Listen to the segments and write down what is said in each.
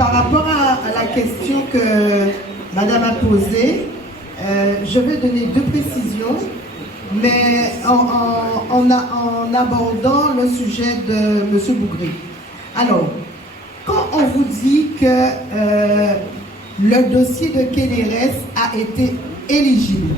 par rapport à la question que Madame a posée, je vais donner deux précisions, mais en abordant le sujet de M. Bougré. Alors, quand on vous dit que le dossier de Kénérès a été éligible,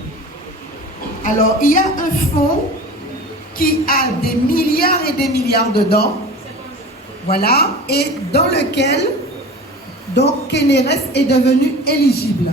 alors il y a un fonds qui a des milliards et des milliards dedans, voilà, et dans lequel donc Kénérès est devenu éligible.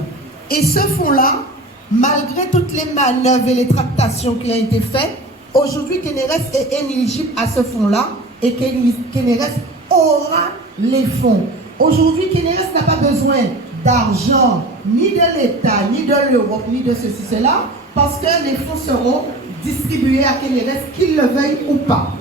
Et ce fonds-là, malgré toutes les manœuvres et les tractations qui ont été faites, aujourd'hui Kénérès est éligible à ce fonds-là et Kénérès aura les fonds. Aujourd'hui, Kénérès n'a pas besoin d'argent, ni de l'État, ni de l'Europe, ni de ceci, cela, parce que les fonds seront distribués à Kénérès, qu'il le veuille ou pas.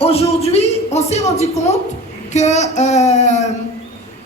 Aujourd'hui, on s'est rendu compte que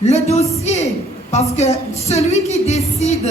le dossier, parce que celui qui décide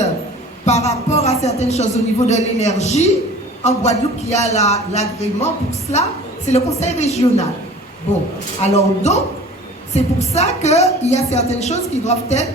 par rapport à certaines choses au niveau de l'énergie, en Guadeloupe, qui a l'agrément pour cela, c'est le conseil régional. Bon, alors donc, c'est pour ça qu'il y a certaines choses qui doivent être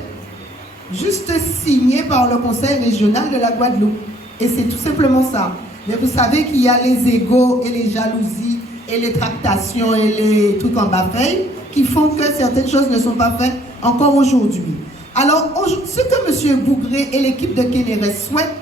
juste signées par le conseil régional de la Guadeloupe. Et c'est tout simplement ça. Mais vous savez qu'il y a les égos et les jalousies et les tractations et les trucs en bas-veille qui font que certaines choses ne sont pas faites encore aujourd'hui. Alors, ce que M. Bougré et l'équipe de Kénérès souhaitent,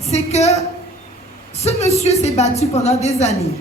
c'est que ce monsieur s'est battu pendant des années.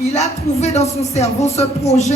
Il a trouvé dans son cerveau ce projet,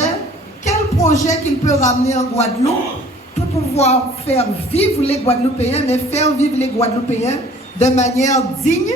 quel projet qu'il peut ramener en Guadeloupe pour pouvoir faire vivre les Guadeloupéens, mais faire vivre les Guadeloupéens de manière digne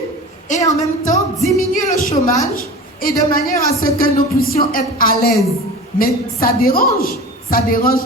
et en même temps diminuer le chômage et de manière à ce que nous puissions être à l'aise. Mais ça dérange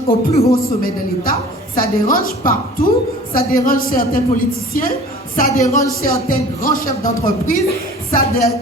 au plus haut sommet de l'État, ça dérange partout, ça dérange certains politiciens, ça dérange certains grands chefs d'entreprise, ça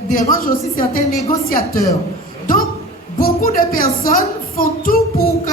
dérange aussi certains négociateurs. Donc, beaucoup de personnes font tout pour que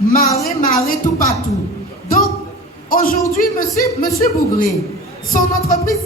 marrer tout partout. Donc, aujourd'hui, monsieur Bougré, son entreprise,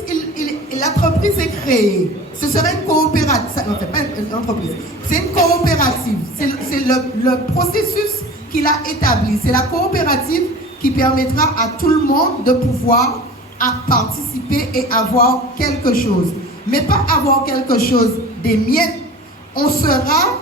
l'entreprise est créée. Ce serait une coopérative. Non, c'est pas une entreprise. C'est une coopérative. C'est le processus qu'il a établi. C'est la coopérative qui permettra à tout le monde de pouvoir participer et avoir quelque chose. Mais pas avoir quelque chose des miettes. On sera,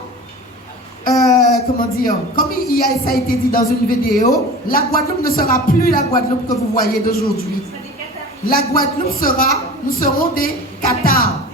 comment dire, comme ça a été dit dans une vidéo, la Guadeloupe ne sera plus la Guadeloupe que vous voyez d'aujourd'hui. La Guadeloupe nous serons des Qatars.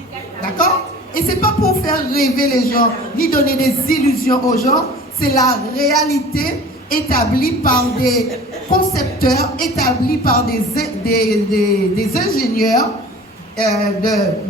D'accord? Et c'est pas pour faire rêver les gens, ni donner des illusions aux gens, c'est la réalité établie par des concepteurs, établie par des ingénieurs,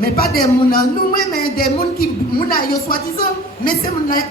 mais pas des mouna, nous, mais des mouna qui mouna soi-disant, mais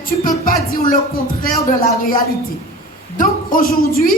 tu peux pas dire le contraire de la réalité. Donc aujourd'hui,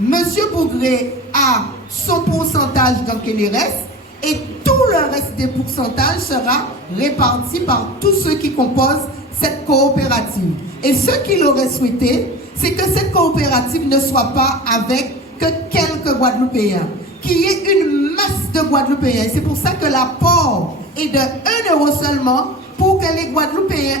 monsieur Bougré a son pourcentage dans Kénérès et tout le reste des pourcentages sera réparti par tous ceux qui composent cette coopérative. Et ce qu'il aurait souhaité, c'est que cette coopérative ne soit pas avec que quelques Guadeloupéens, qu'il y ait une masse de Guadeloupéens. C'est pour ça que l'apport est de 1 euro seulement pour que les Guadeloupéens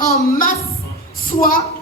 en masse soient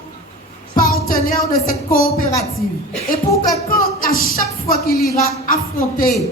partenaires de cette coopérative. Et pour que à chaque fois qu'il ira affronter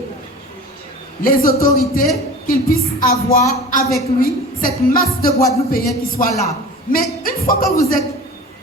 les autorités, qu'il puisse avoir avec lui cette masse de Guadeloupéens qui soit là. Mais une fois que vous êtes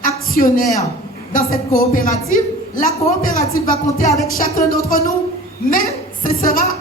actionnaire dans cette coopérative, la coopérative va compter avec chacun d'entre nous. Mais ce sera,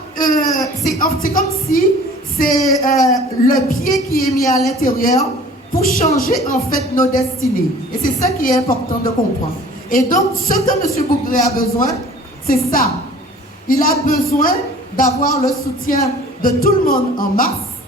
c'est comme si c'est le pied qui est mis à l'intérieur pour changer en fait nos destinées. Et c'est ça qui est important de comprendre. Et donc, ce que M. Bougré a besoin, c'est ça. Il a besoin d'avoir le soutien de tout le monde en masse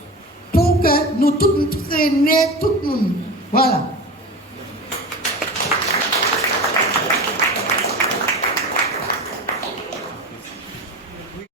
pour que nous tous traînions tout le monde. Voilà.